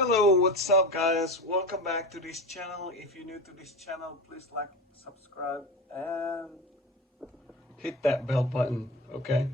Hello, what's up guys? Welcome back to this channel. If you're new to this channel, please like, subscribe, and hit that bell button, okay?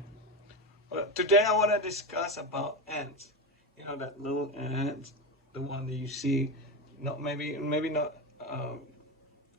Today I want to discuss about ants. You know that little ant, the one that you see, not maybe not in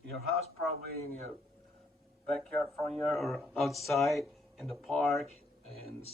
your house, probably in your backyard, front yard, or outside in the park and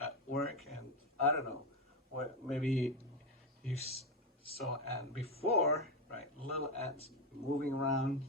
at work, and I don't know what maybe you saw ant before, right? Little ants moving around.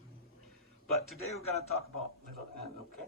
But today we're gonna talk about little ant, okay?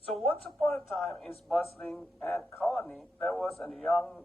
So once upon a time, in bustling ant colony, there was a young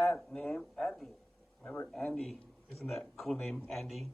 ant named Andy. Remember Andy? Isn't that a cool name, Andy?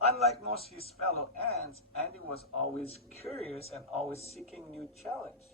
Unlike most of his fellow ants, Andy was always curious and always seeking new challenge.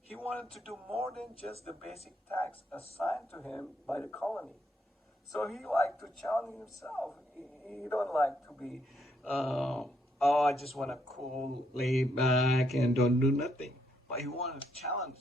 He wanted to do more than just the basic tasks assigned to him by the colony. So he liked to challenge himself. He don't like to be, oh, I just want to cool, lay back, and don't do nothing. But he wanted to challenge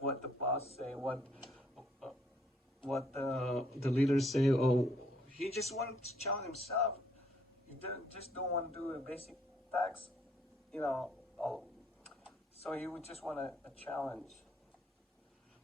what the boss say, uh, what the leaders say. Oh, he just wanted to challenge himself. He just don't want to do a basic task, you know. Oh, so he would just want a challenge.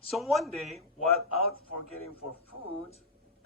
So one day, while out forgetting for food,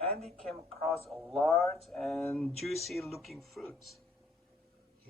Andy came across a large and juicy looking fruit.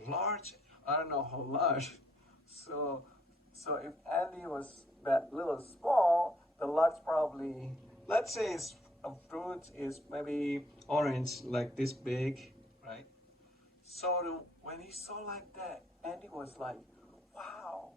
Large, I don't know how large. So, so if Andy was that little small, the large probably, let's say it's a fruit is maybe orange, like this big, right? So when he saw like that, Andy was like, wow,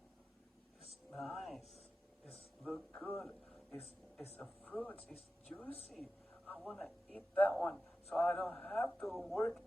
it's nice. It's look good. It's a fruit. It's juicy. I want to eat that one, so I don't have to work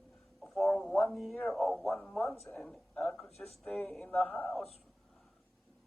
for 1 year or 1 month, and I could just stay in the house.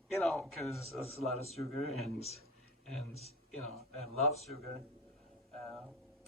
You know, because there's a lot of sugar, and you know, I love sugar. Uh,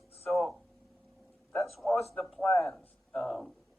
so that was the plan.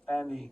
And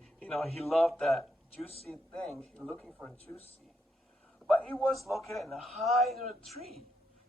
he loved that juicy thing. He looking for juicy. But it was located in a high tree,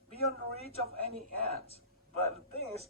beyond the reach of any ant. But the thing is,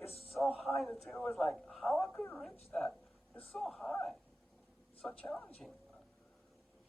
it's so high in the tree. It was like, how I could reach that? It's so high, so challenging.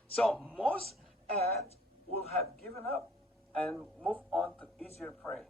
So most ants will have given up and moved on to easier prey.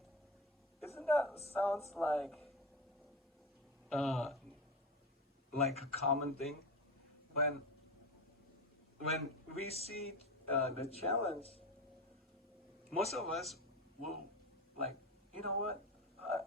Isn't that sounds uh, like a common thing when when we see the challenge? Most of us will like, you know what?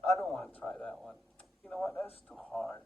I don't want to try that one. You know what? That's too hard.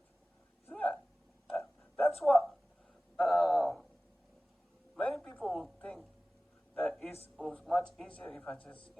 Yeah, that's what many people will think that it was much easier if I just,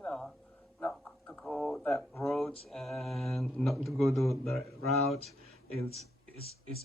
not to go that roads and not to go to the route. It's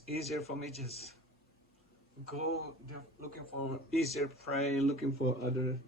easier for me just go looking for easier prey, looking for other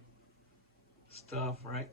stuff, right?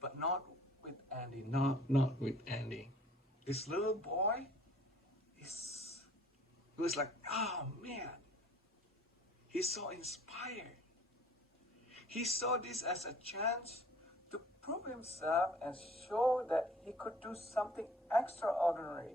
But not with Andy. Not with Andy. This little boy is he was like, oh man, he's so inspired. He saw this as a chance to prove himself and show that he could do something extraordinary.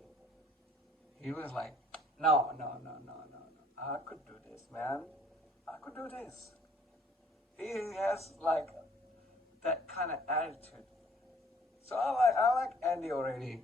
He was like, no. I could do this, man. I could do this. He has like that kind of attitude. So I like Andy already.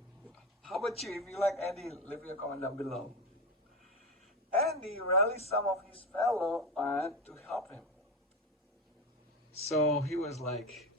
How about you? If you like Andy, leave your comment down below. Andy rallied some of his fellow ants to help him. So he was like,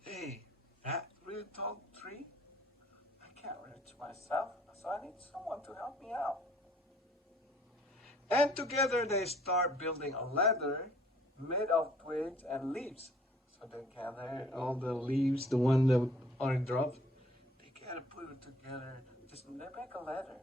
hey, that really tall tree, I can't reach myself, so I need someone to help me out. And together they start building a ladder made of twigs and leaves. So they gather all the leaves, the one that already dropped, they gotta put it together. Just they make a ladder.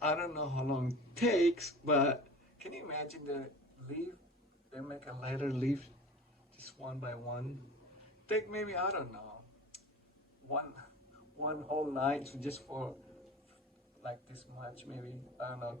I don't know how long it takes, but can you imagine the leaf? They make a ladder leaf just one by one. Take maybe I don't know one whole night just for like this much, maybe I don't know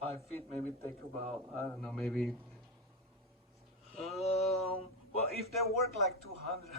5 feet, maybe take about I don't know maybe well if they work like 200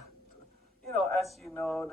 as you know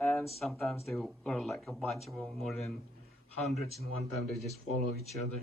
ants, sometimes they were like a bunch of them, more than hundreds in one time. They just follow each other.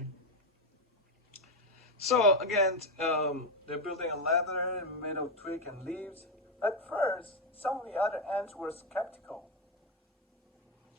So again, they're building a ladder made of twig and leaves. At first, some of the other ants were skeptical.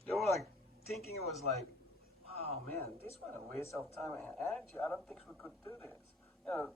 They were like thinking it was like, oh man, this was a waste of time and energy. I don't think we could do this. You know,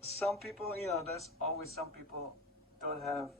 some people, you know, there's always some people don't have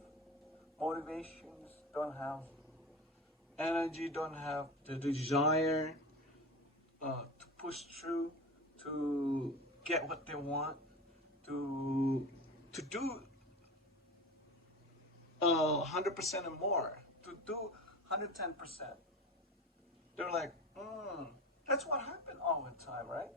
motivations, don't have energy, don't have the desire to push through, to get what they want, to do 100% and more, to do 110%. They're like, that's what happened all the time, right?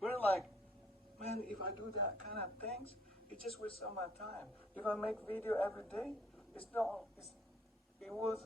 We're like, man, if I do that kind of things, it just wastes all my time. If I make video every day, we're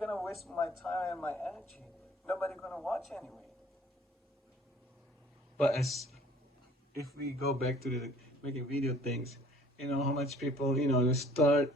gonna waste my time and my energy. Nobody gonna watch anyway. But if we go back to the making video things, you know how much people, you know, they start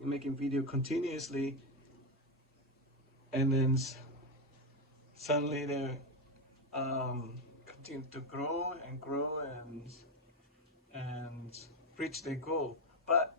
making video continuously, and then suddenly they're continue to grow and grow and reach their goal. But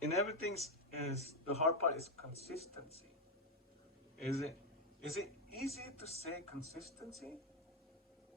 in everything, is the hard part is consistency. Is it easy to say consistency?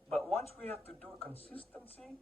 But once we have to do consistency,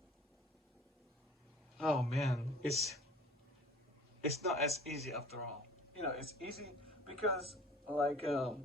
oh man, it's not as easy after all. You know, it's easy because like in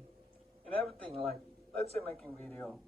everything, like let's say making video.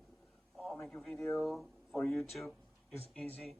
Oh, making video for YouTube is easy.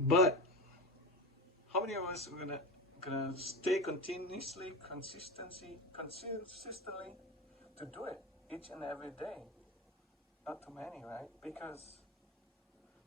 But how many of us are gonna stay consistently to do it each and every day? Not too many, right? Because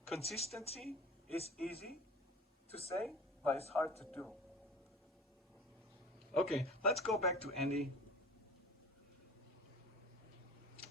consistency is easy to say, but it's hard to do. Okay, let's go back to Andy.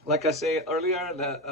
Like I said earlier, that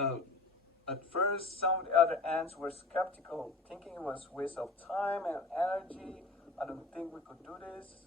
at first some of the other ants were skeptical, thinking it was a waste of time and energy. I don't think we could do this.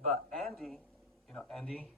But Andy, you know, Andy,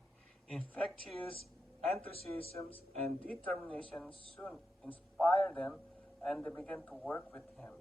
infectious enthusiasm and determination soon inspired them, and they began to work with him.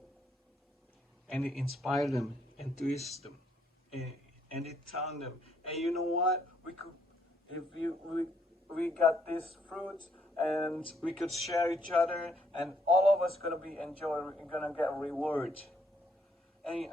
And he inspired them, enthused them, and he told them, hey, you know what? We could, if we got these fruits, and we could share each other, and all of us gonna be gonna get reward. And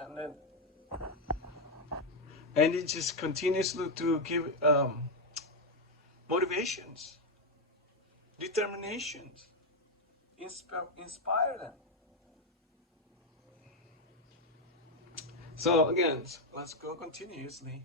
it just continuously to give motivations, determinations, inspire them. So again, let's go continuously.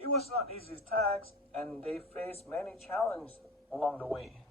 It was not easy task, and they faced many challenges along the way.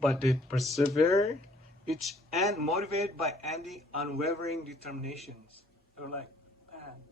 But they persevere, each and motivated by Andy's unwavering determinations. They were like, man,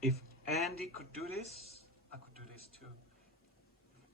if Andy could do this, I could do this too.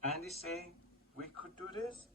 If Andy say we could do this,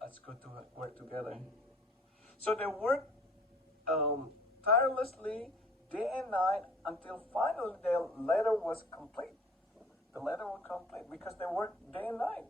let's go to work together. So they worked tirelessly day and night until finally their letter was complete. The letter was complete because they worked day and night.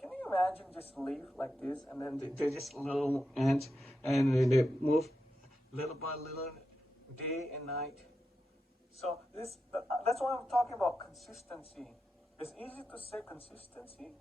Can you imagine just leave like this, and then they're just little ants, and they move little by little, day and night. So that's why I'm talking about consistency. It's easy to say consistency,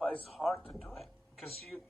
but it's hard to do it because you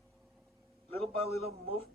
little by little move.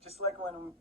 Just like when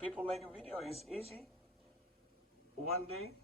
people make a video, it's easy. One day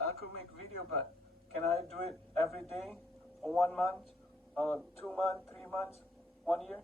I could make a video, but can I do it every day for 1 month, 2 months, 3 months, 1 year?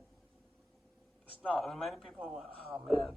It's not. And many people, oh man,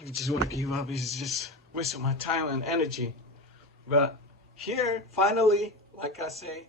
I just want to give up. It's just wasting my time and energy. But here, finally, like I say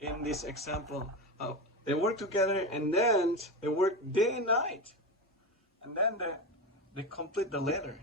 in this example, they work together, and then they work day and night, and then they complete the letter.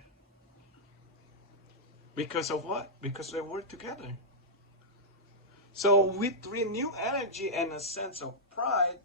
Because of what? Because they work together. So with renewed energy and a sense of pride,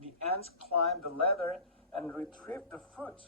the ants climbed the ladder and retrieve the fruit.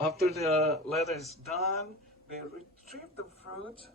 After the letter is done, they retrieve the fruit.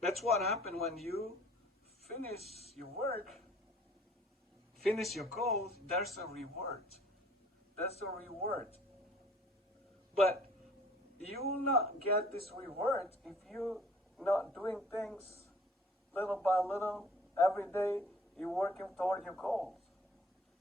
That's what happened when you finish your work, finish your goals, there's a reward. That's a reward. But you will not get this reward if you not doing things little by little. Every day you're working toward your goals.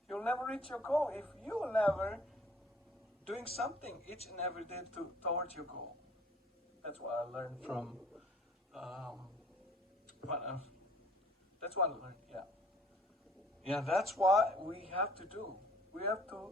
You'll never reach your goal if you never doing something each and every day towards your goal. That's what I learned from that's what I learned, yeah. Yeah, that's what we have to do. We have to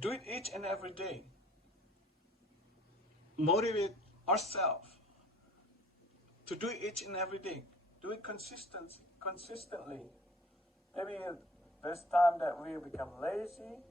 do it each and every day. Motivate ourselves to do it each and every day. Do it consistently. Maybe there's time that we become lazy.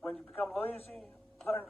When you become lazy, learn,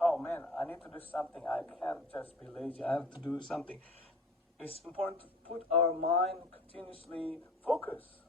oh man, I need to do something. I can't just be lazy. I have to do something. It's important to put our mind continuously focused.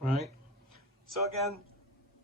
Right? So again,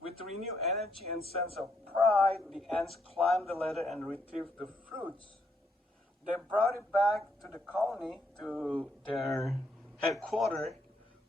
with renewed energy and sense of pride, the ants climbed the ladder and retrieved the fruits. They brought it back to the colony, to their headquarters,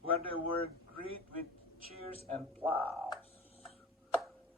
where they were greeted with cheers and applause.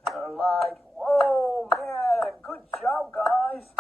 They're like, whoa, man, good job, guys.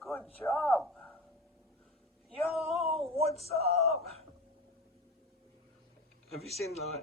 Good job. Yo, what's up? Have you seen the?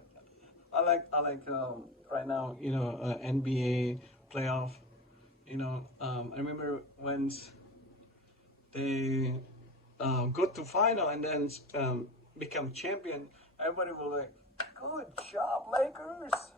I like right now, NBA playoff. I remember when they go to final and then become champion. Everybody will like, good job, Lakers.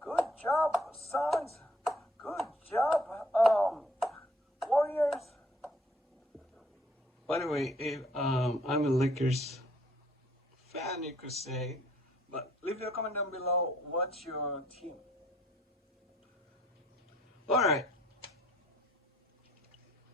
Good job, Suns. Good job, Warriors. By the way, if I'm a Lakers fan, you could say, but leave your comment down below. What's your team? All right.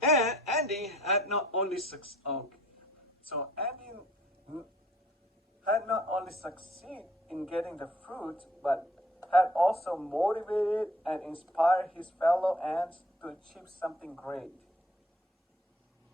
And Andy had not only Andy had not only succeeded in getting the fruit, but had also motivated and inspired his fellow ants to achieve something great.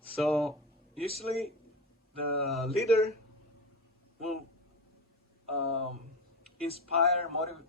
So usually the leader will inspire, motivate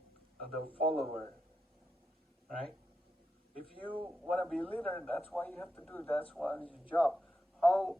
the follower, right? If you want to be a leader, that's what you have to do. That's what is your job. How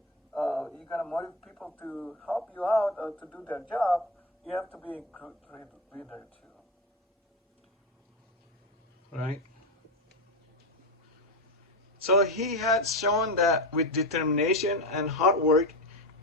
you gonna motivate people to help you out or to do their job? You have to be a good leader too, right? So he had shown that with determination and hard work,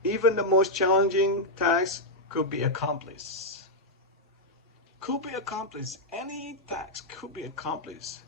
even the most challenging tasks could be accomplished. Any task could be accomplished.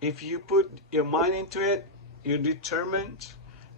If you put your mind into it, you're determined,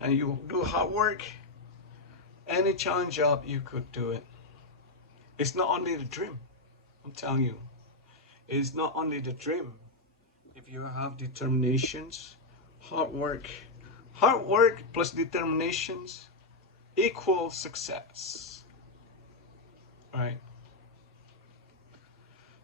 and you do hard work, any challenge job, you could do it. It's not only the dream, I'm telling you. It's not only the dream. If you have determinations, hard work plus determinations equals success, right?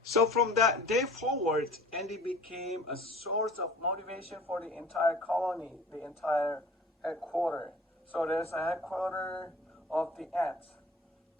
So from that day forward, Andy became a source of motivation for the entire colony, the entire headquarters. So there's a headquarters of the ants.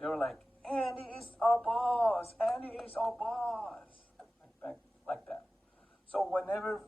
They were like, Andy is our boss. Andy is our boss. Like that. So whenever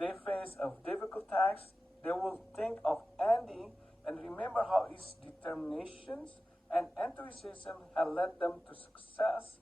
they face a difficult task, they will think of Andy and remember how his determinations and enthusiasm had led them to success,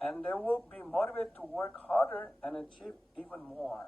and they will be motivated to work harder and achieve even more.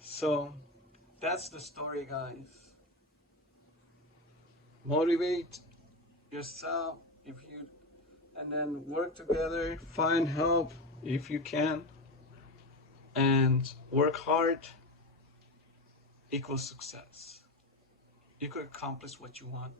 So that's the story, guys. Motivate yourself and then work together, find help if you can, and work hard equals success. You could accomplish what you want.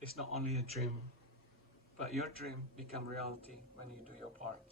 It's not only a dream, but your dream become reality when you do your part.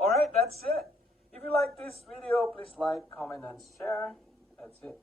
Alright, that's it. If you like this video, please like, comment, and share. That's it.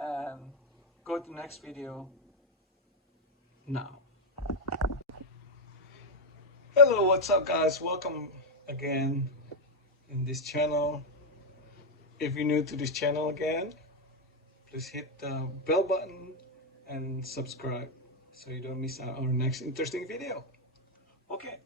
And go to the next video now. Hello, what's up, guys? Welcome again in this channel. If you're new to this channel again, please hit the bell button and subscribe so you don't miss out on our next interesting video. Okay,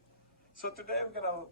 so today we're gonna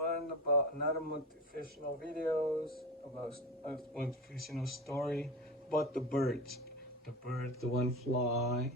learn about another motivational videos, about a motivational story about the birds. The bird, the one fly,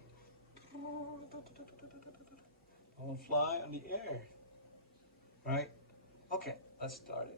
on the air, right? Okay, let's start it.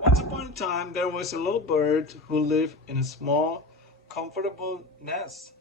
Once upon a time, there was a little bird who lived in a small, comfortable nest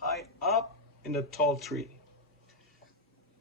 high up in a tall tree.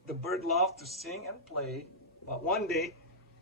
The bird loved to sing and play, but one day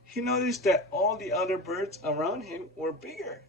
he noticed that all the other birds around him were bigger,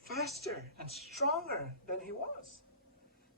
faster, and stronger than he was.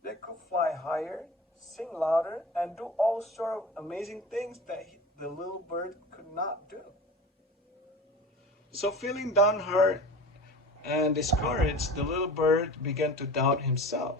They could fly higher, sing louder, and do all sorts of amazing things that the little bird could not do. So, feeling downhearted and discouraged, the little bird began to doubt himself.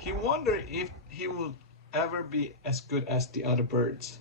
He wondered if he would ever be as good as the other birds,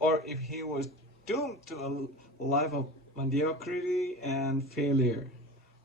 or if he was doomed to a life of mediocrity and failure.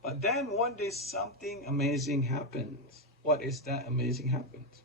But then one day something amazing happens. What is that amazing happens?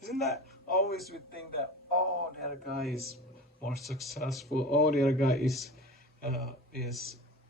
Isn't that always we think that, oh, the other guy is more successful, oh, the other guy is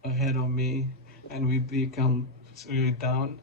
ahead of me, and we become really down.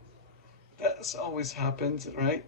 That's always happens, right?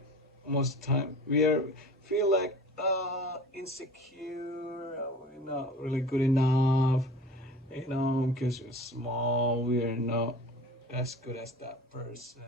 Most of the time we feel like insecure, we're not really good enough, because we're small, we're not as good as that person.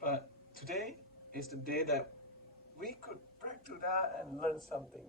But today is the day that we could break through that and learn something.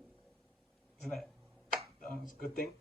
Isn't that a good thing?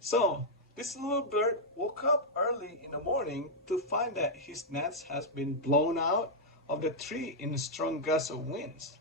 So, this little bird woke up early in the morning to find that his nest has been blown out of the tree in a strong gust of winds.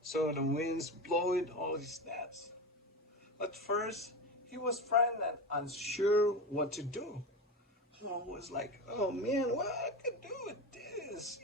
So the winds blowing all his nets. At first, he was frightened and unsure what to do. He was like, "Oh man, what I could do with this?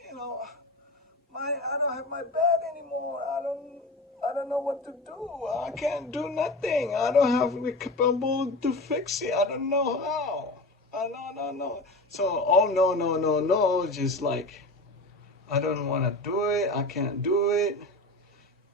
I don't have my bed anymore. I don't know what to do. I can't do nothing. I don't have the capable to fix it. I don't know how. No. So, oh no, no, no, no. Just like, I don't want to do it. I can't do it.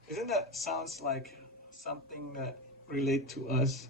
Isn't that sounds like something that relate to us?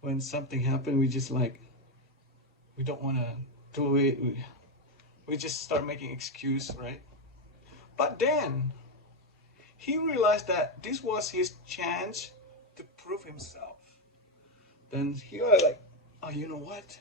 When something happens, we just like, we don't want to do it. We just start making excuse, right? But then he realized that this was his chance to prove himself. Then he was like, oh, you know what?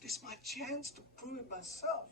This is my chance to prove it myself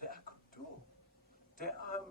that I could do. That I'm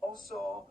also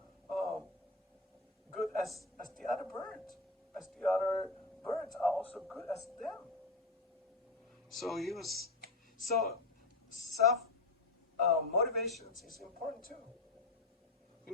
good as the other birds. As the other birds are also good as them. So he was, so self motivation is important too.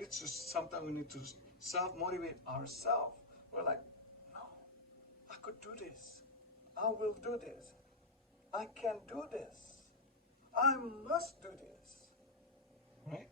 Sometimes we need to self motivate ourselves. We're like, no, I could do this. I will do this. I can do this. I must do this. Right?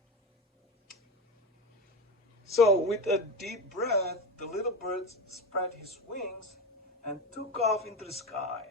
So, with a deep breath, the little bird spread his wings and took off into the sky.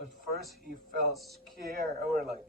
At first, he felt scared. Or like,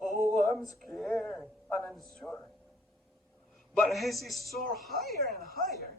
oh, I'm scared. I'm unsure. But as he soared higher and higher,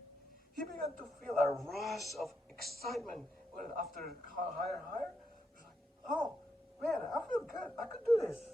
he began to feel a rush of excitement. When after higher, he was like, oh, man, I feel good. I could do this.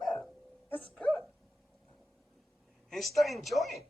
Man, it's good. And he started enjoying.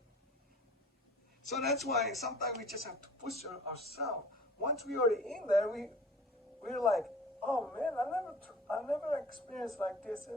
So that's why sometimes we just have to push ourselves. Once we already in there, we're like, oh man, I never experienced like this.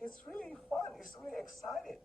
It's really fun. It's really exciting.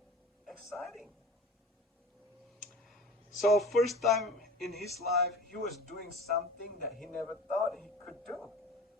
So first time in his life, he was doing something that he never thought he could do,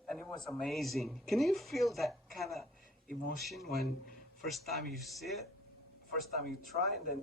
and it was amazing. Can you feel that kind of emotion when first time you see it, first time you try, and then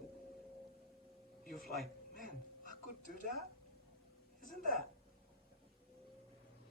you're like, man, I could do that? Isn't that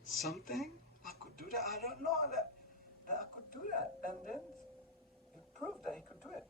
something? I could do that. I don't know that I could do that. And then he proved that he could do it.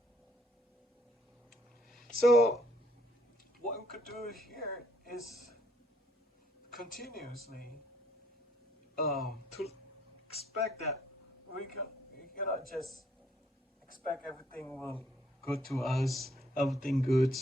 So what we could do here is continuously to expect that we cannot just expect everything will go to us, everything good,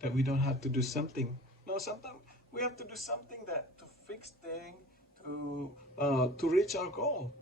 that we don't have to do something. No, sometimes we have to do something that to fix things, to reach our goal,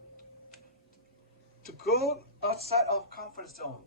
to go outside of comfort zone.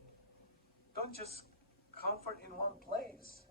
Don't just comfort in one place.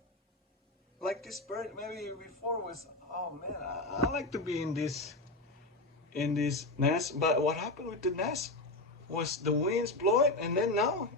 Like this bird, maybe before was, oh man, I like to be in this nest, but what happened with the nest was the winds blow it, and then now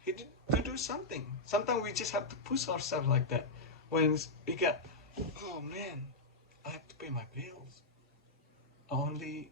he did to do something. Sometimes we just have to push ourselves like that. When we get, oh man, I have to pay my bills. I only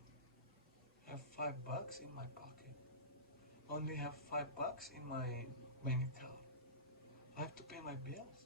have $5 in my pocket. I only have $5 in my bank account. I have to pay my bills.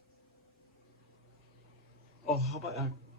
Oh, how about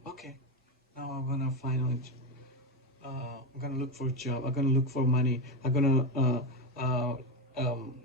okay? Now I'm gonna find I'm gonna look for a job. I'm gonna look for money. I'm gonna um,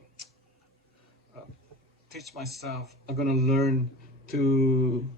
teach myself. I'm gonna learn to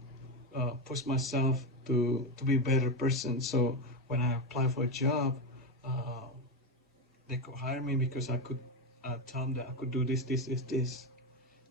push myself to be a better person. So when I apply for a job, they could hire me because I could tell them that I could do this.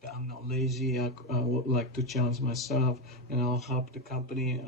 That I'm not lazy. I would like to challenge myself, and I'll help the company.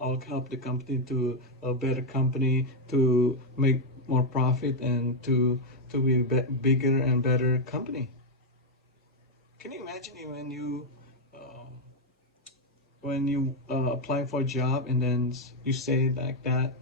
I'll help the company to a better company to make more profit and to be a bigger and better company. Can you imagine when you apply for a job and then you say like that,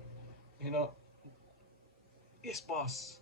you know, yes, boss.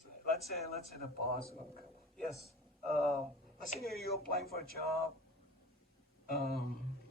So let's say the boss. Yes. Let's say you're applying for a job.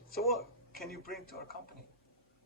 So what can you bring to our company?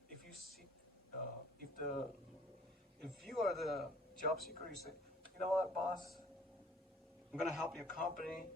If you seek, if you are the job seeker, you say, you know what, boss, I'm gonna help your company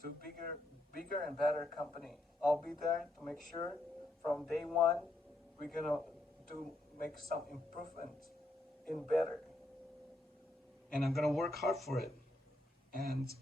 to bigger and better company. I'll be there to make sure from day one we're gonna make some improvements in better, and I'm gonna work hard for it, and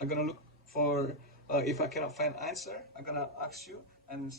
I'm gonna look for if I cannot find answer, I'm gonna ask you, and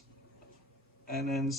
then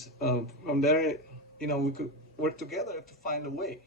from there, we could work together to find a way.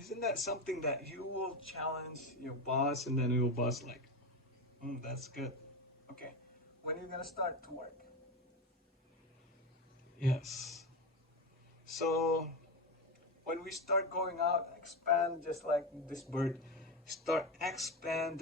Isn't that something that you will challenge your boss, and then your boss like, that's good. Okay, when are you gonna start to work? Yes. So when we start going out, expand just like this bird, start expand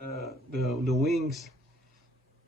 the wings.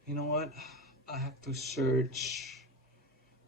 You know what? I have to search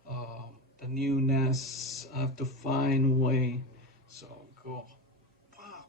the new nest. I have to find a way. So go, walk,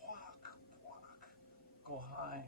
walk, walk, go high.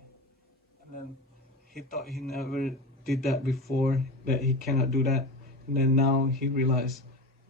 And then he thought he never did that before, that he cannot do that. And then now he realized,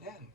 man,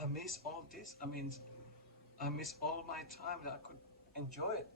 I miss all this. I miss all my time that I could enjoy it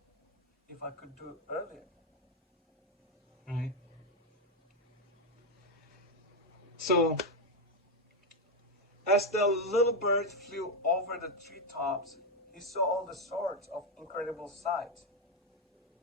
if I could do it earlier. Right? So, as the little bird flew over the treetops, he saw all the sorts of incredible sights.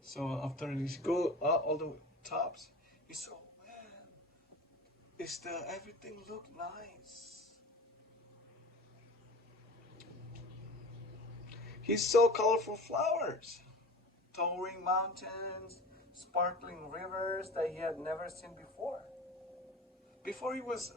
So after he go up all the tops, he saw, man, everything look nice. He saw colorful flowers, towering mountains, sparkling rivers that he had never seen before. Before he was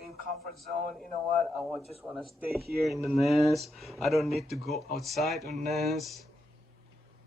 in comfort zone, you know what? Just want to stay here in the nest. I don't need to go outside the nest.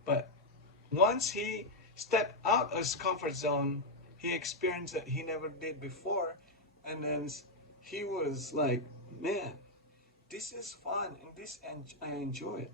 But once he stepped out of his comfort zone, he experienced that he never did before, and then he was like, "Man, this is fun, and I enjoy it."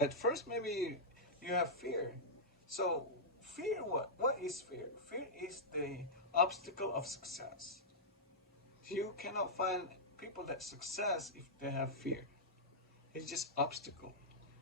At first, maybe you have fear. So, fear what? What is fear? Fear is the obstacle of success. You cannot find people that success if they have fear. It's just obstacle.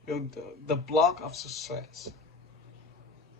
The block of success.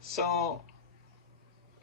So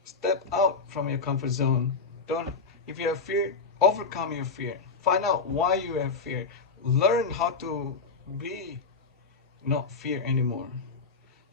step out from your comfort zone. Don't If you have fear, overcome your fear. Find out why you have fear. Learn how to be not fear anymore.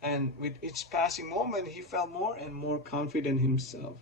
And with each passing moment, he felt more and more confident himself.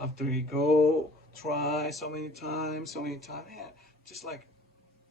After he go try so many times, yeah, just like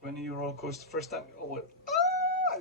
when you roller coaster first time, oh, it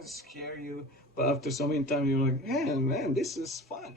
scare you, but after so many times you're like, man, this is fun.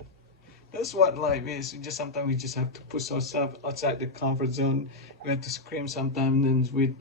That's what life is. Just sometimes we just have to push ourselves outside the comfort zone. We have to scream sometimes, and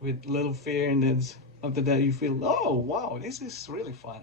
with little fear, and then after that you feel, oh wow, this is really fun.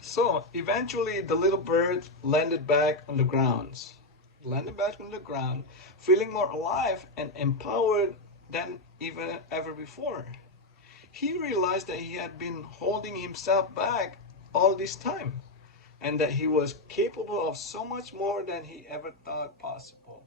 So eventually the little bird landed back on the grounds. Landed back on the ground, feeling more alive and empowered than even ever before. He realized that he had been holding himself back all this time, and that he was capable of so much more than he ever thought possible.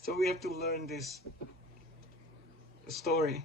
So we have to learn this story.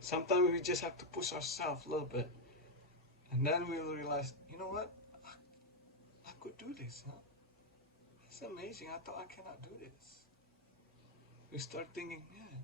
Sometimes we just have to push ourselves a little bit, and then we will realize, you know what, I could do this. Huh? It's amazing. I thought I cannot do this. We start thinking, man,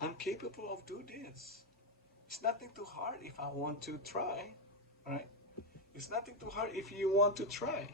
I'm capable of doing this. It's nothing too hard if I want to try, right? It's nothing too hard if you want to try.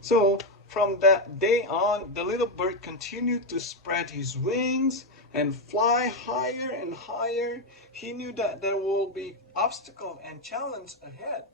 So from that day on, the little bird continued to spread his wings and fly higher and higher. He knew that there will be obstacles and challenges ahead,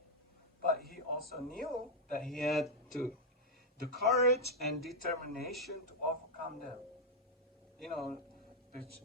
but he also knew that he had the courage and determination to overcome them. It's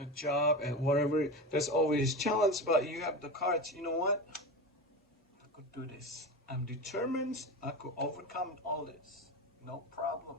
a job and whatever, there's always challenge, but you have the courage. You know what? I could do this. I'm determined. I could overcome all this. No problem.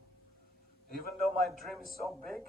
Even though my dream is so big,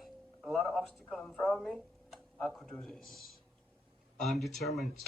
a lot of obstacles in front of me, I could do this. I'm determined.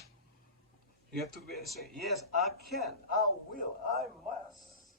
You have to be able to say, yes, I can, I will, I must.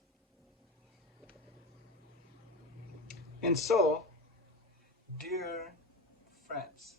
And so, dear friends,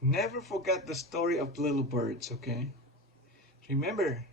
never forget the story of the little birds, okay? Remember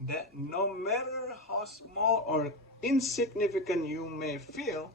that no matter how small or insignificant you may feel,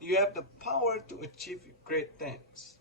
you have the power to achieve great things.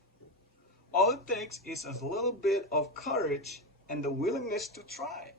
All it takes is a little bit of courage and the willingness to try.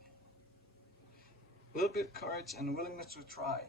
A little bit of courage and willingness to try.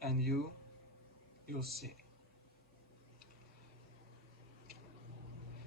And you'll see.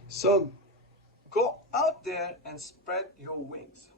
So go out there and spread your wings.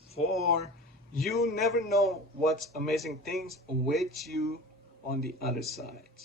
For you never know what amazing things await you on the other side.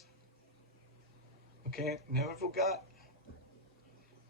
Okay? Never forget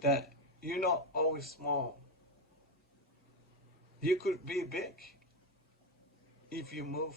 that you're not always small. You could be big if you move,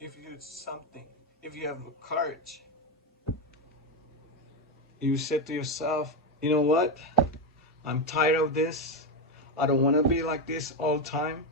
if you do something, if you have courage. You said to yourself, you know what? I'm tired of this. I don't want to be like this all the time.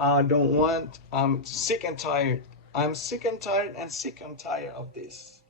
I'm sick and tired. I'm sick and tired and sick and tired of this.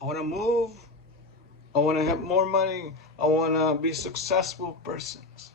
I want to move. I want to have more money. I want to be successful persons.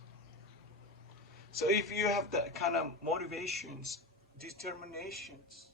So if you have that kind of motivations, determinations,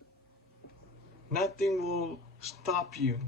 nothing will stop you.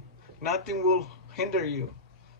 Nothing will hinder you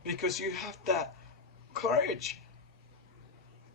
because you have that courage.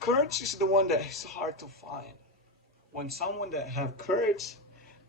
Courage is the one that is hard to find. When someone that have courage,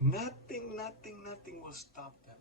nothing will stop them.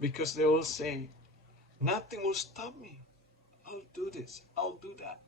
Because they will say, nothing will stop me. I'll do this. I'll do that.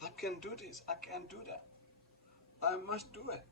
I can do this. I can do that. I must do it.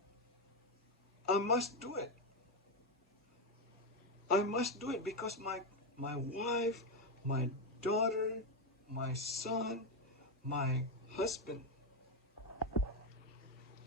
I must do it. I must do it because my wife, my daughter, my son, my husband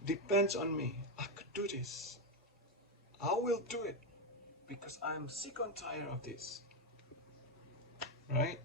depends on me. I could do this. I will do it because I'm sick and tired of this. Right?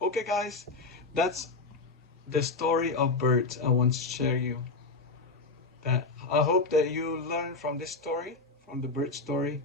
Okay, guys, that's the story of birds I want to share you. That I hope that you learn from this story, from the bird story,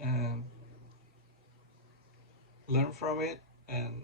and learn from it and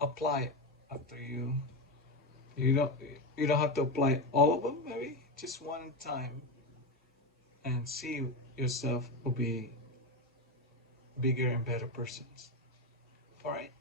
apply it after you don't have to apply all of them, maybe just one time, and see yourself will be bigger and better persons. All right,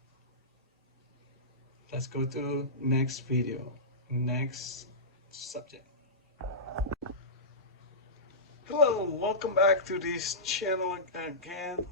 let's go to next video. next subject. Hello, welcome back to this channel again.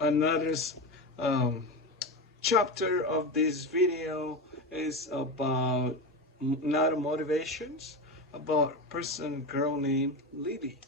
Another um, chapter of this video is about not motivations, about a girl named Lily.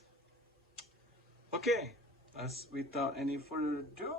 Okay, without any further ado,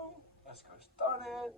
let's get started.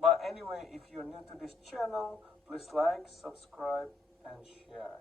But anyway, if you're new to this channel, please like, subscribe, and share.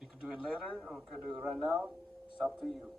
You can do it later or you can do it right now. It's up to you.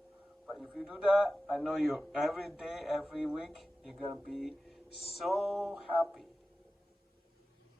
But if you do that, I know you're every day, every week, you're going to be so happy.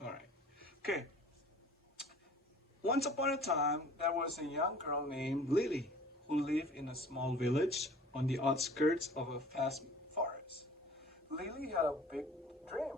All right. Okay. Once upon a time, there was a young girl named Lily who lived in a small village on the outskirts of a vast forest. Lily had a big dream.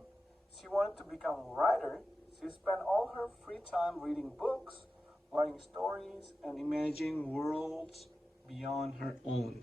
She wanted to become a writer. She spent all her free time reading books, writing stories, and imagining worlds beyond her own.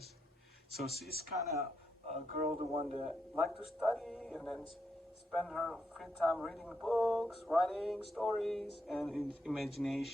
So she's kind of a girl, the one that liked to study and then spend her free time reading books, writing stories, and imagining.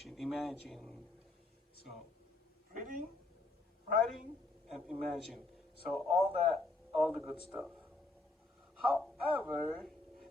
So reading, writing, and imagine. So all the good stuff. However,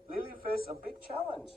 Lily faced a big challenge.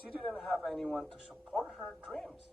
She didn't have anyone to support her dreams.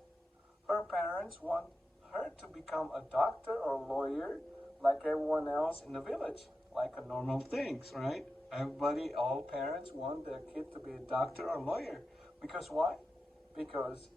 Her parents want her to become a doctor or lawyer like everyone else in the village, like a normal things, right? All parents want their kid to be a doctor or lawyer. Because why? Because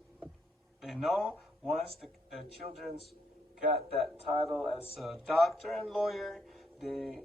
they know once the children's got that title as a doctor and lawyer, they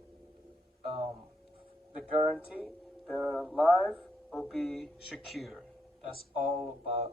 guarantee their life will be secure. That's all about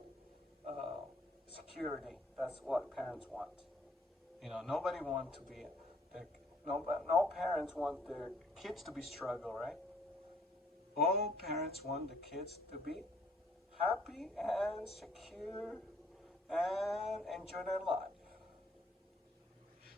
security. That's what parents want. Nobody wants to be no parents want their kids to be struggle, right? All parents want the kids to be happy and secure and enjoy their life.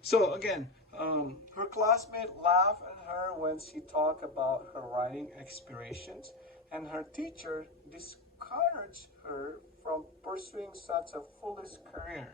So again, her classmate laughed at her when she talked about her writing aspirations, and her teacher discouraged her from pursuing such a foolish career.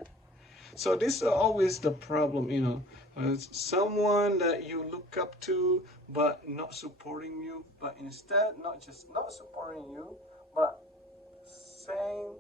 So this is always the problem, someone that you look up to but not supporting you, but instead not just not supporting you, but saying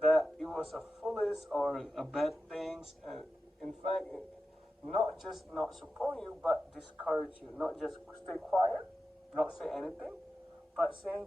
that it was a foolish or a bad things. In fact, not just not supporting you, but discourage you. Not just stay quiet, not say anything, but saying,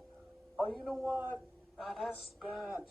"Oh, you know what? That's bad.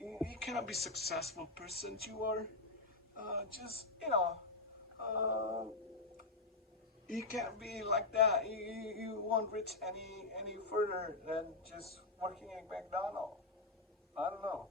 You cannot be successful person. You are just you can't be like that. You won't reach any further than just working at McDonald's." I don't know.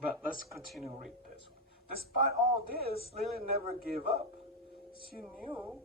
But let's continue read this one. Despite all this, Lily never gave up. She knew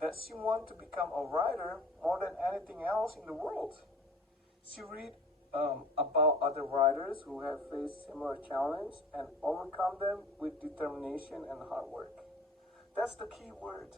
that she wanted to become a writer more than anything else in the world. She read about other writers who have faced similar challenges and overcome them with determination and hard work. That's the key word.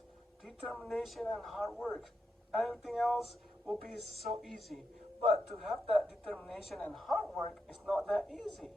Determination and hard work. Everything else will be so easy. But to have that determination and hard work is not that easy,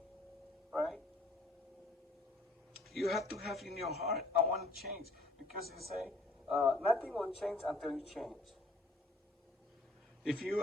right? You have to have in your heart, I want to change. Because you say, nothing will change until you change. If you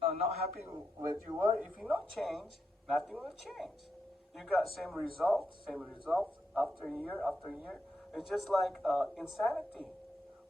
are not happy with you are, if you not change, nothing will change. You got same results after year after year. It's just like insanity.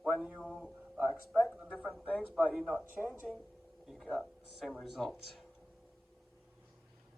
When you expect the different things but you're not changing, you got same results.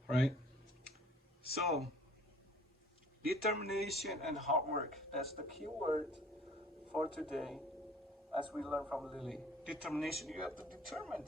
Right? So, determination and hard work. That's the key word for today as we learn from Lily. Determination. You have to determine.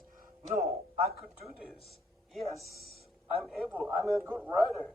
No, I could do this. Yes, I'm able. I'm a good writer.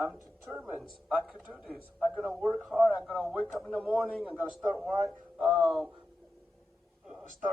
I'm determined. I could do this. I'm going to work hard. I'm going to wake up in the morning. I'm going to start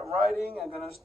writing. I'm going to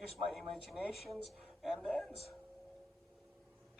use my imaginations. And then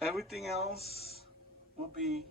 everything else will be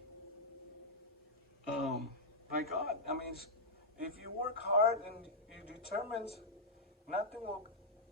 by God. I mean, if you work hard and you're determined, nothing will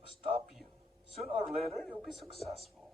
stop you. sooner or later you'll be successful.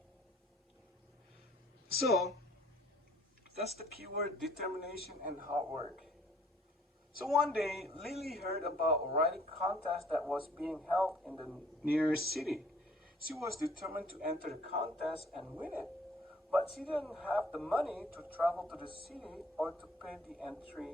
So that's the keyword: determination and hard work. So one day, Lily heard about a writing contest that was being held in the nearest city. She was determined to enter the contest and win it, but she didn't have the money to travel to the city or to pay the entry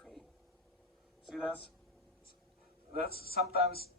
fee. See, that's sometimes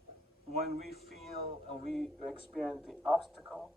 when we feel and we experience the obstacle,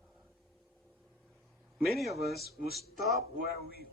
many of us will stop where we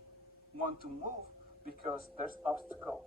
want to move because there's obstacle.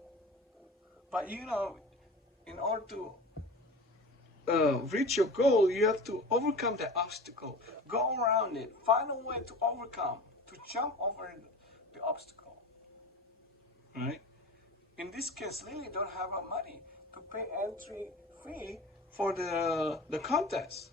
But you know, in order to reach your goal, you have to overcome that obstacle, go around it, find a way to overcome, to jump over the obstacle. Right? In this case, Lily don't have money to pay entry fee for the contest,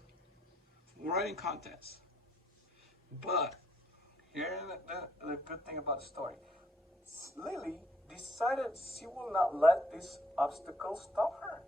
writing contest. But here's the good thing about the story. Lily decided she will not let this obstacle stop her.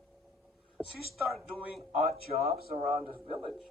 She started doing odd jobs around the village,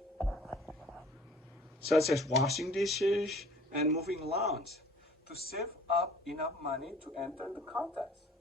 such as washing dishes and moving lawns, to save up enough money to enter the contest.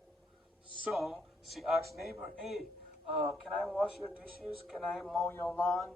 So she asked neighbor, "Hey, can I wash your dishes? Can I mow your lawn?"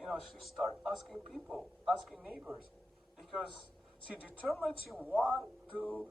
You know, she started asking people, asking neighbors, because she determined she want to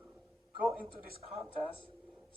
go into this contest.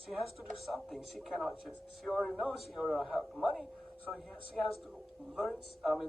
She has to do something. She cannot just, she already knows she already have money, so she has to learn,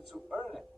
to earn it.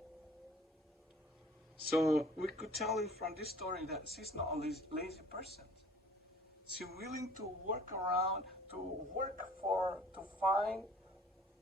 So we could tell you from this story that she's not a lazy person. She's willing to work around, to find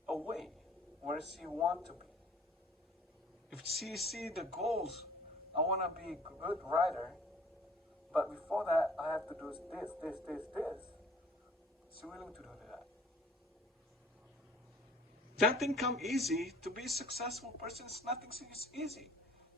a way where she want to be. If she see the goals, I want to be a good writer, but before that, I have to do this. She's willing to do that. Nothing come easy. To be a successful person, nothing is easy.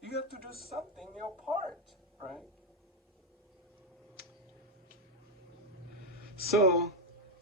You have to do something, your part, right? So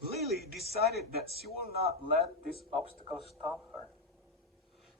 Lily decided that she will not let this obstacle stop her.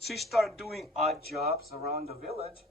She started doing odd jobs around the village,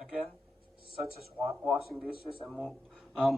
again, such as washing dishes and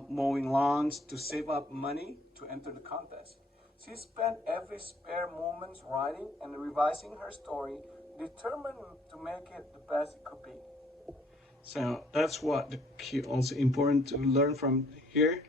mowing lawns, to save up money to enter the contest. She spent every spare moment writing and revising her story, determined to make it the best it could be. So that's what the key, also important to learn from here.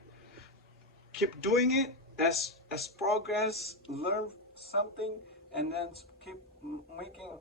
Keep doing it as progress, learn something, and then keep making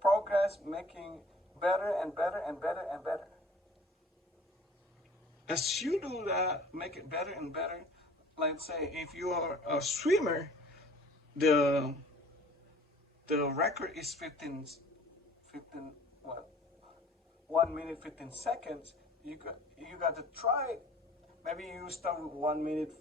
progress, making better and better and better and better. As you do that, make it better and better. Let's say if you are a swimmer, the record is 15 what, 1 minute 15 seconds. You got to try it. Maybe you start with 1 minute,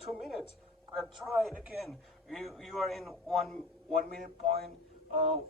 2 minutes, but try it again. You are in 1 minute point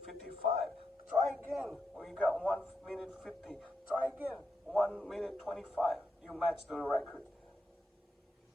55. Try again. Or you got 1 minute 50. Try again. 1 minute 25. You match the record.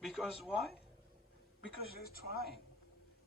Because why? Because you're trying.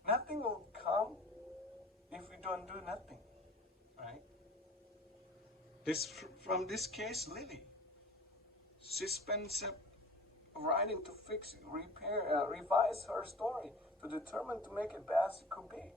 Nothing will come if you don't do nothing, right? From this case, Lily, she spends writing to fix, repair, revise her story, to determine to make it best it could be.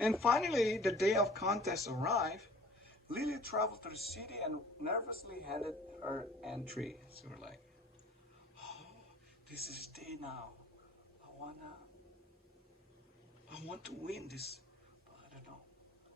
And finally, the day of contest arrived. Lily traveled to the city and nervously handed her entry. So we're like, oh, this is the day now. I want to win this, but I don't know.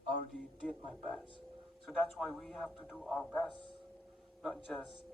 I already did my best. So that's why we have to do our best, not just,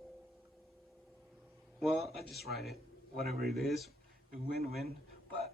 well, I just write it, whatever it is, win-win. But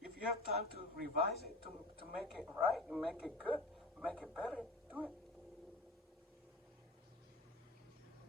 if you have time to revise it, to make it right, make it good, make it better, do it.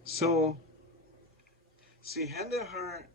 So she handed her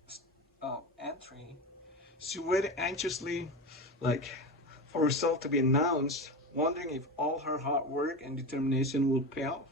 entry. She waited anxiously, like, for herself to be announced, wondering if all her hard work and determination would pay off.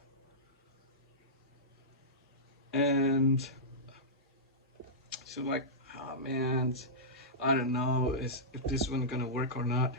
And she's like, oh man, I don't know if this one's gonna work or not,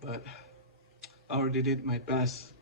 but I already did my best.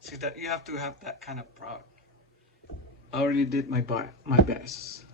See that you have to have that kind of proud. I already did my best.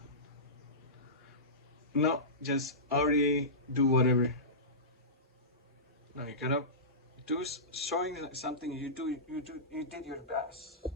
No, just already do whatever. No, you gotta do showing something you did your best,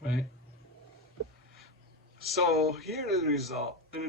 right? So here is the result. Boom,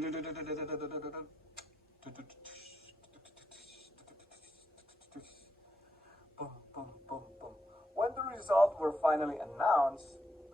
boom, boom, boom. When the results were finally announced,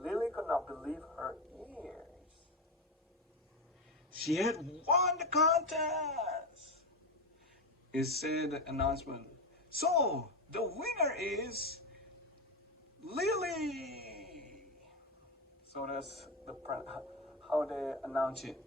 Lily could not believe her ears. She had won the contest! It said the announcement. So, the winner is Lily! So that's how they announce it.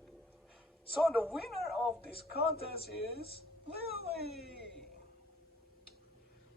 So the winner of this contest is Lily!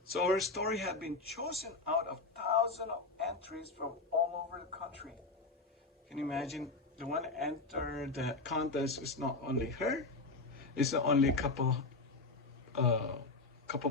So her story had been chosen out of thousands of entries from all over the country. Can you imagine? The one entered the contest is not only her, it's not only a couple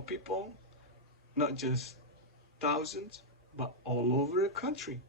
people, not just thousands, but all over the country.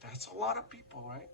That's a lot of people, right?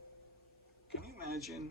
Can you imagine?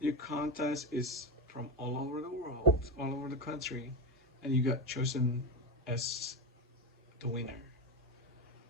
Your contest is from all over the world, all over the country, and you got chosen as the winner.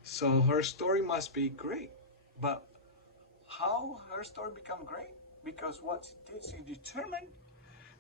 So her story must be great. But how her story become great? Because what she did, she determined,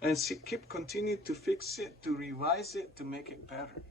and she kept continuing to fix it, to revise it, to make it better.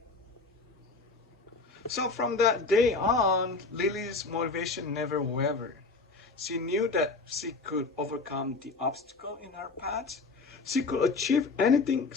So from that day on, Lily's motivation never wavered. She knew that she could overcome the obstacle in her path. She could achieve anything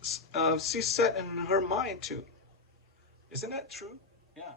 she set in her mind to. Isn't that true? Yeah.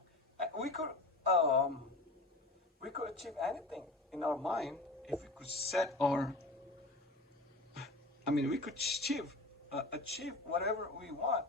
We could achieve anything in our mind if we could set our. We could achieve whatever we want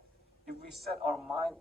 if we set our mind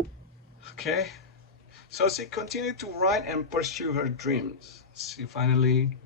to. Okay. So she continued to write and pursue her dreams. She finally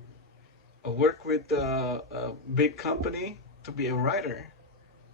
worked with a big company to be a writer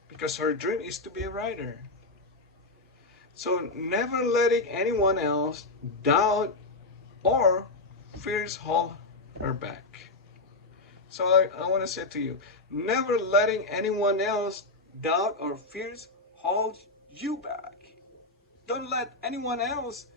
because her dream is to be a writer. So never letting anyone else doubt or fears hold her back. So I want to say to you, never letting anyone else doubt or fears hold you back. Don't let anyone else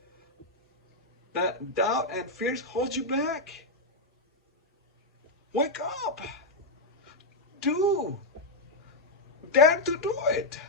that doubt and fears hold you back. Wake up. Dare to do it.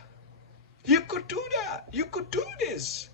You could do that. You could do this.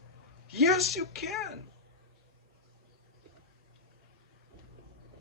Yes, you can.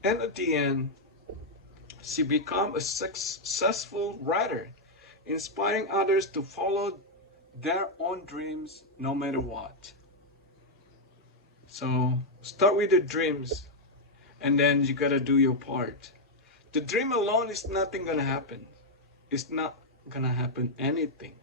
And at the end, she became a successful writer, inspiring others to follow their own dreams no matter what. So start with the dreams, and then you gotta do your part. The dream alone is nothing gonna happen. It's not gonna happen anything.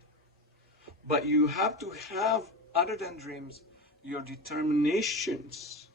But you have to have, other than dreams, your determinations.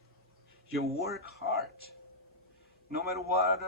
You work hard. No matter what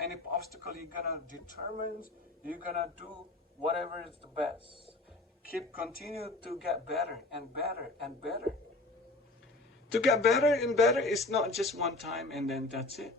any obstacle you're gonna determine, you're gonna do whatever is the best. Continue to get better and better and better. To get better and better is not just one time and then that's it.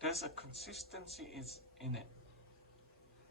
There's a consistency is in it.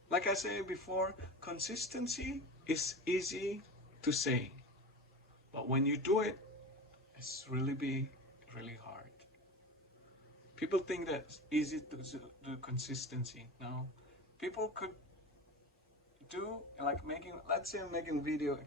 Like I said before, consistency is easy to say, but when you do it, it's really hard. People think that it's easy to do consistency. No, people could do like let's say making video.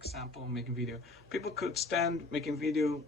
People could stand making video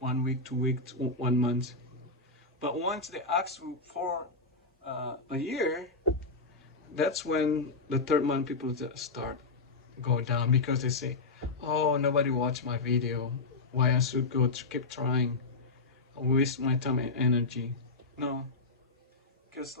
1 week, 2 weeks, 1 month, but once they ask for a year, that's when the third month people start go down because they say, oh, nobody watched my video, why I should go to keep trying, I waste my time and energy. No, because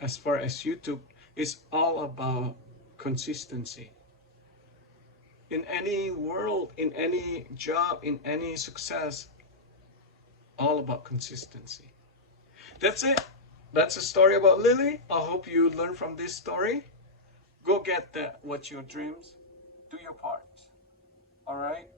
as far as YouTube, it's all about consistency. In any world, in any job, in any success, all about consistency. That's it. That's a story about Lily. I hope you learn from this story. Go get what's your dreams. do your part. All right?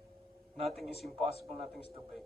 Nothing is impossible, nothing is too big.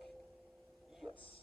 Yes.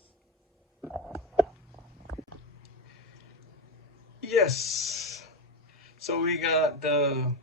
Yes. So we got the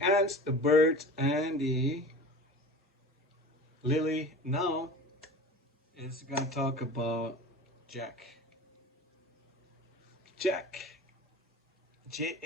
ants, the birds, and the lily. Now is gonna talk about Jack. Jack. Jack.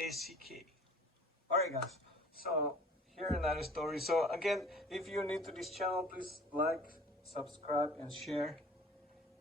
Alright guys. So here another story. So again, if you're new to this channel, please like, subscribe, and share.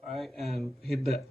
Alright, and hit the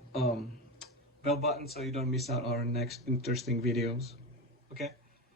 bell button so you don't miss out our next interesting videos. Okay?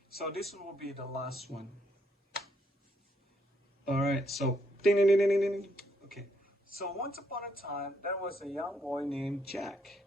So this will be the last one. Alright, so ding ding ding ding ding ding. Okay. So once upon a time there was a young boy named Jack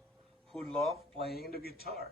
who loved playing the guitar.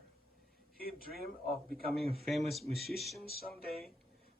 He dreamed of becoming a famous musician someday,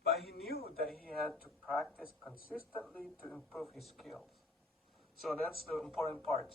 but he knew that he had to practice consistently to improve his skills. So that's the important part.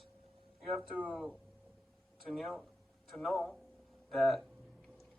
You have to know that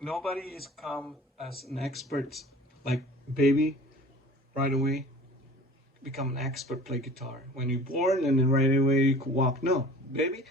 nobody is come as an expert like baby right away become an expert play guitar when you're born and then right away you could walk. No, baby,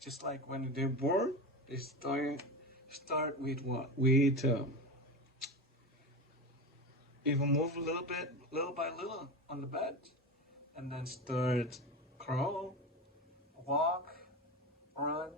just like when they're born, they start with what? With even move a little bit, little by little on the bed, and then start crawl, walk, run,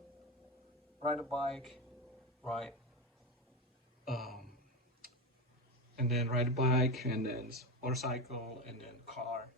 ride a bike, ride, um, and then ride a bike, and then motorcycle, and then car.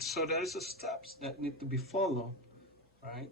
So there's the steps that need to be followed, right?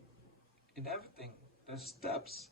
In everything, there's steps.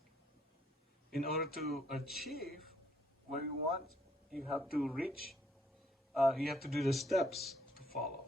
In order to achieve what you want, you have to reach. You have to do the steps to follow.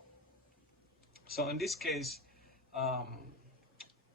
So in this case,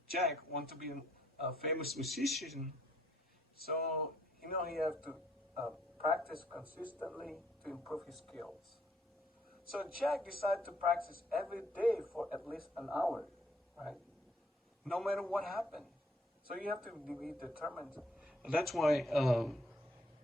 Jack wants to be a famous musician. So he have to practice consistently to improve his skills. So Jack decided to practice every day for at least an hour, right? No matter what happened. So you have to be determined. That's why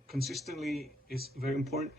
consistently is very important.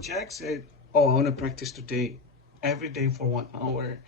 Jack said, "Oh, I want to practice today, every day for 1 hour.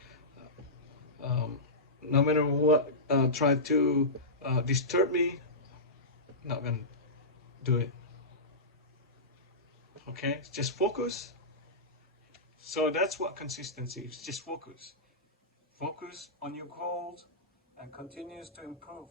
No matter what, try to disturb me, not gonna do it. Okay, just focus." So that's what consistency is. Just focus. Focus on your goals and continues to improve.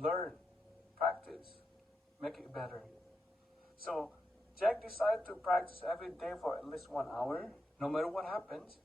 Learn, practice, make it better. So Jack decided to practice every day for at least 1 hour, no matter what happens.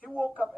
He woke up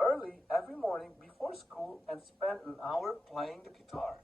early every morning before school and spent an hour playing the guitar.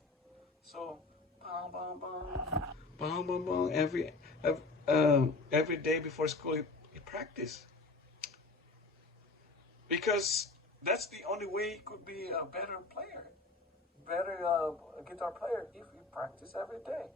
So, bang, bang, bang, bang, bang, bang, every day before school he practiced. Because that's the only way he could be a better player, better guitar player if you practice every day.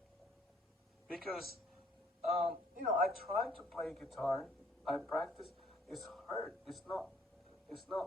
Because I try to play guitar. I practice. It's hard. It's not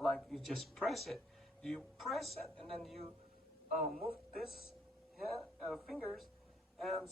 like you just press it. You press it and then you move this fingers, and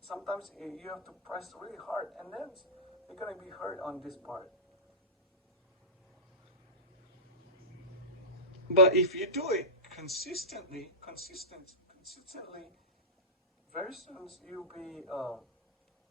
sometimes you have to press really hard, and then you're gonna be hurt on this part. But if you do it consistently, very soon you'll be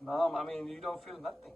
numb. I mean, you don't feel nothing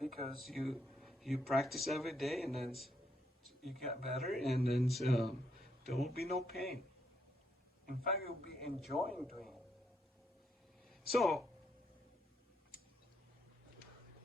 because you practice every day, and then you get better, and then there will be no pain. In fact, you'll be enjoying doing it. So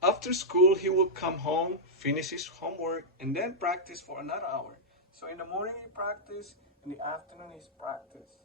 after school, he will come home, finish his homework, and then practice for another hour. So in the morning he practice, in the afternoon he practice.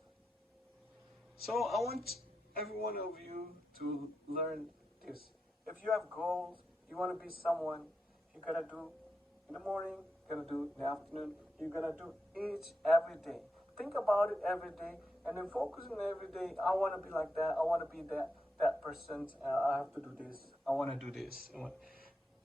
So I want every one of you to learn this. If you have goals, you want to be someone, you gotta do in the morning, you're gonna do in the afternoon, you're gonna do every day. Think about it every day, and then focus on every day. I want to be like that. I want to be that person. I have to do this. I want to do this.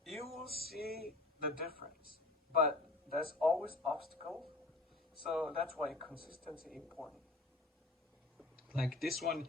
You will see the difference, but there's always obstacles. So that's why consistency is important. Like this one,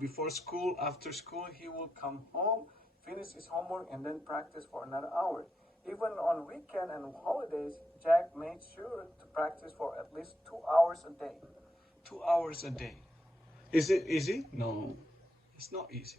Before school, after school, he will come home, finish his homework, and then practice for another hour. Even on weekend and holidays, Jack made sure to practice for at least 2 hours a day. 2 hours a day. Is it easy? No, it's not easy.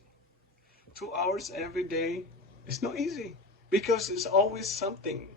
2 hours every day, it's not easy because it's always something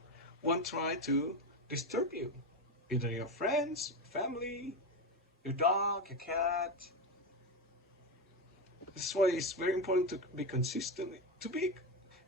one try to disturb you. Either your friends, family, your dog, your cat. That's why it's very important to be consistent.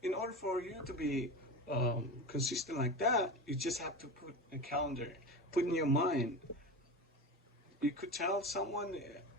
In order for you to be consistent like that, you just have to put a calendar, put in your mind. You could tell someone,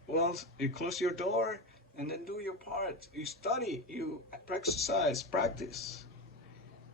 well, you close your door and then do your part. You study, you exercise, practice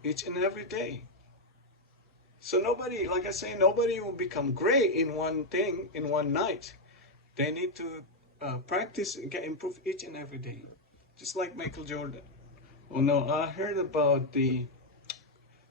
each and every day. So nobody, like I say, nobody will become great in one thing in one night. They need to practice and get improved each and every day, just like Michael Jordan. Oh no, I heard about the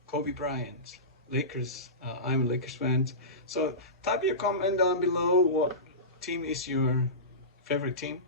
Kobe Bryant, Lakers. I'm a Lakers fan. So type your comment down below. What team is your favorite team?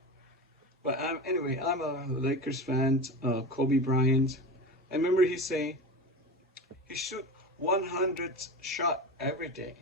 But anyway, I'm a Lakers fan. Kobe Bryant. I remember he say he shoot 100 shot every day.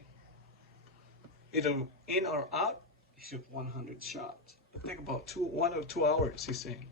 Either in or out, he shoot 100 shots. It take about 1 or 2 hours. He's saying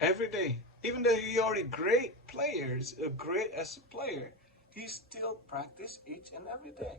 every day. Even though he already great players, great as a player, he still practice each and every day.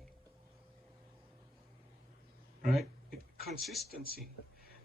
Right? Consistency.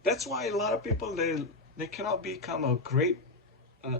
That's why a lot of people they cannot become a great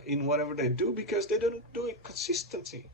in whatever they do because they don't do it consistently.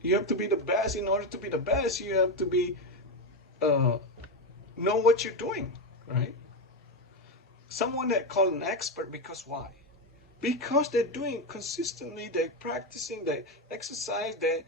You have to be the best. In order to be the best, you have to be know what you're doing, right? Someone that called an expert because why? Because they're doing consistently, they're practicing, they exercise, they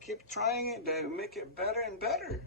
keep trying it, they make it better and better.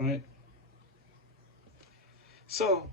Right? So,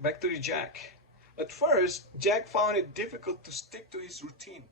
back to the Jack. At first, Jack found it difficult to stick to his routine.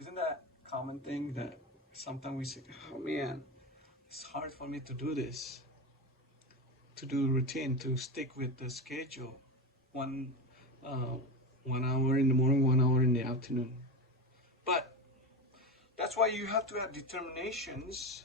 Isn't that a common thing that sometimes we say, oh man, it's hard for me to do this, to do routine, to stick with the schedule. One 1 hour in the morning, 1 hour in the afternoon. But that's why you have to have determinations.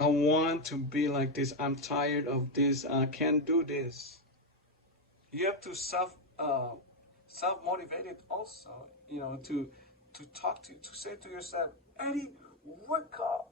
I want to be like this. I'm tired of this. I can't do this. You have to self motivated also. You know, to talk to say to yourself, Eddie, wake up.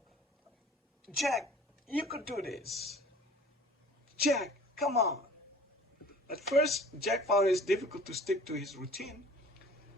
Jack, you could do this. Jack, come on. At first, Jack found it difficult to stick to his routine.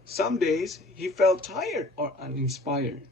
Some days he felt tired or uninspired.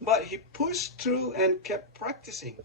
But he pushed through and kept practicing.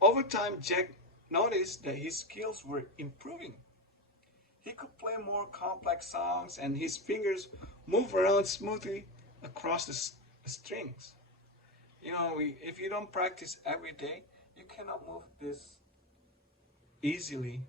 Over time, Jack noticed that his skills were improving. He could play more complex songs and his fingers move around smoothly across the strings. You know, if you don't practice every day, you cannot move this easily.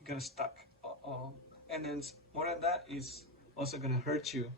You're gonna stuck. And then more than that is also gonna hurt you,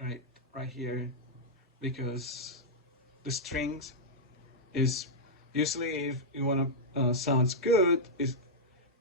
right here, because the strings is usually if you wanna sounds good is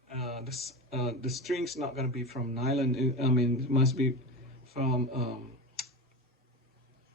the strings not gonna be from nylon. I mean, it must be from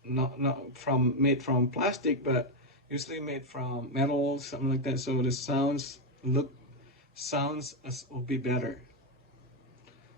not from made from plastic, but usually made from metal, something like that. So the sounds will be better.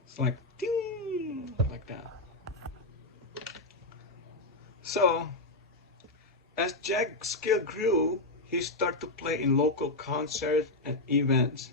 It's like ding, like that. So as Jack's skill grew, he started to play in local concerts and events.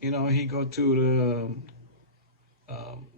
You know, he go to the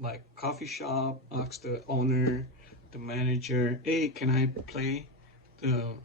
like coffee shop, ask the owner, the manager, hey, can I play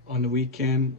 on the weekend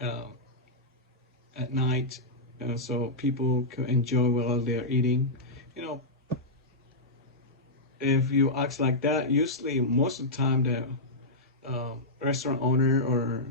at night, so people can enjoy while they're eating. You know, if you ask like that, usually most of the time the restaurant owner or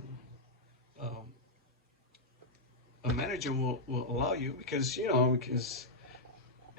a manager will allow you because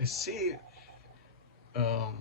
I see um,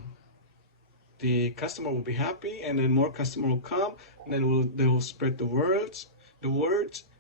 the customer will be happy, and then more customer will come, and then they will spread the words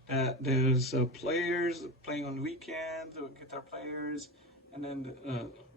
that there's players playing on weekends, guitar players, and then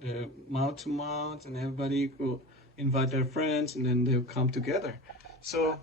the mouth to mouth, and everybody will invite their friends, and then they'll come together. So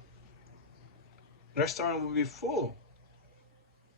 the restaurant will be full,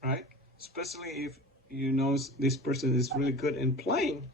right? Especially if you know this person is really good in playing.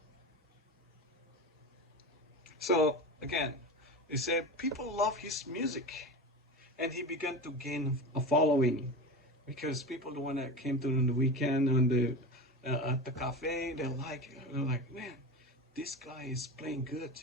So again, they said people love his music, and he began to gain a following because people, the one that came to on the weekend on the at the cafe, they're like, man, this guy is playing good,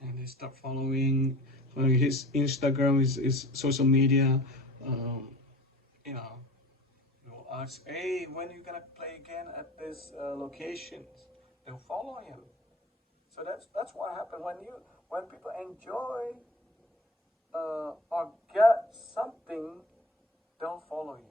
and they start following his Instagram, his social media. Um, you know, they'll ask, hey, when are you gonna play again at this locations? They'll follow him. So that's what happened when people enjoy or get something, they'll follow you.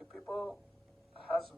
If people has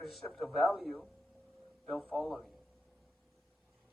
received the value, they'll follow you.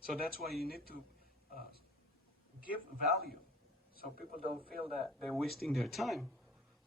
So that's why you need to give value, so people don't feel that they're wasting their time,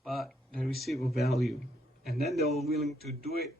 but they receive a value, and then they're willing to do it,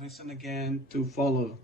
listen again, to follow.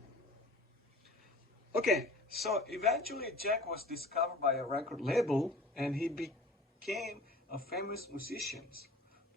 Okay, so eventually Jack was discovered by a record label, and he became a famous musician,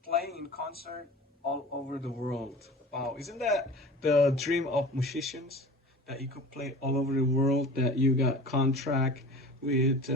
playing in concert all over the world. Wow, isn't that the dream of musicians? That you could play all over the world, that you got contract with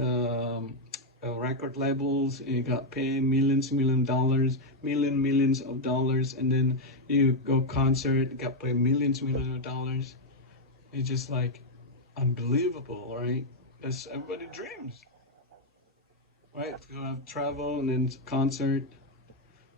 record labels, and you got paid millions of dollars, and then you go concert, you got paid millions of dollars. It's just like unbelievable, right? That's everybody dreams, right? To have travel and then concert,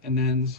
and then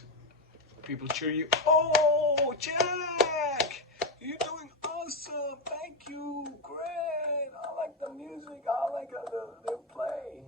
people cheer you. Oh, Jack, you're doing awesome! Thank you, great. I like the music. I like how they play.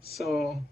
So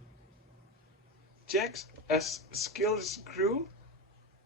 Jack's as skills grew,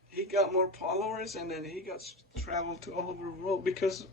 he got more followers, and then he got traveled to all over the world because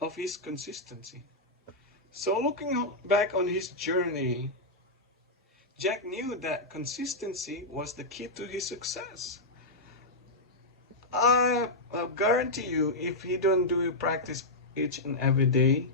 of his consistency. So looking back on his journey, Jack knew that consistency was the key to his success. I guarantee you, if he don't do practice each and every day,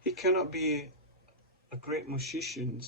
he cannot be a great musician.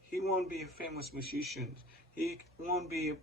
He won't be a famous musician. He won't be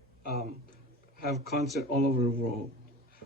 have concert all over the world.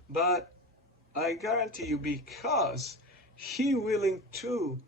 But I guarantee you, because he willing to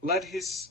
let his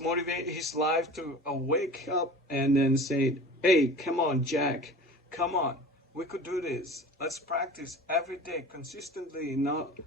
motivate his life to wake up and then say, hey, come on, Jack, come on, we could do this. Let's practice every day consistently, not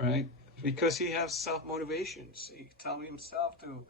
right, because he has self-motivations. He tell himself to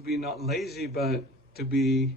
be not lazy, but to be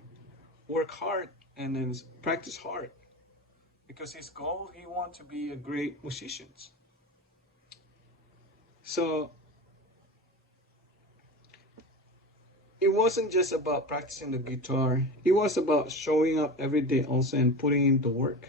work hard and then practice hard, because his goal, he wants to be a great musician. So it wasn't just about practicing the guitar. It was about showing up every day also and putting in the work,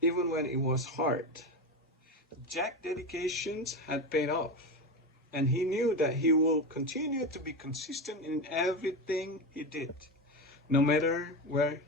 even when it was hard. Jack's dedications had paid off, and he knew that he will continue to be consistent in everything he did, no matter where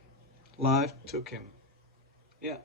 life took him. Yeah.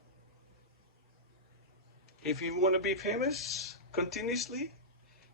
If you want to be famous continuously,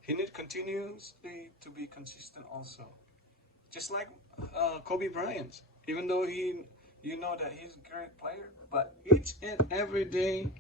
he needs continuously to be consistent also. Just like Kobe Bryant, even though you know that he's a great player, but each and every day,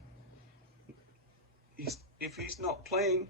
if he's not playing,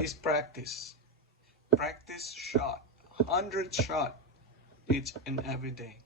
he's practice shot, 100 shot each and every day.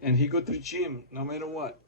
And he go to the gym no matter what.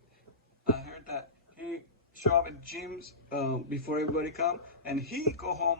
I heard that he show up at gyms before everybody come, and he go home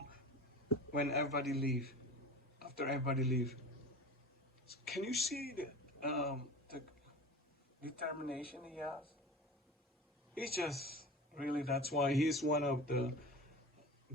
when everybody leave, after everybody leave. So can you see the determination he has? He's just really, that's why he's one of the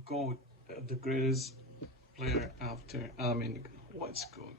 GOAT, the greatest player after, what's GOAT?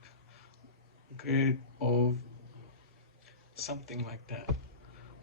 Great of something like that.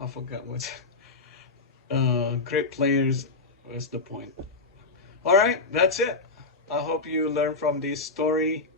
I forgot what. Great players was the point. All right, that's it. I hope you learn from this story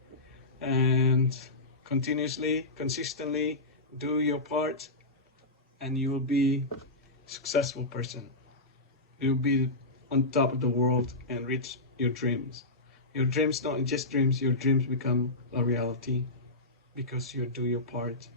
and continuously, consistently do your part, and you will be a successful person. You'll be on top of the world and reach your dreams. Your dreams not just dreams, your dreams become a reality because you do your part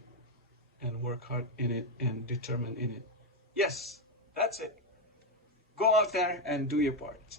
and work hard in it and determined in it. Yes, that's it. Go out there and do your part.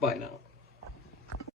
Bye now.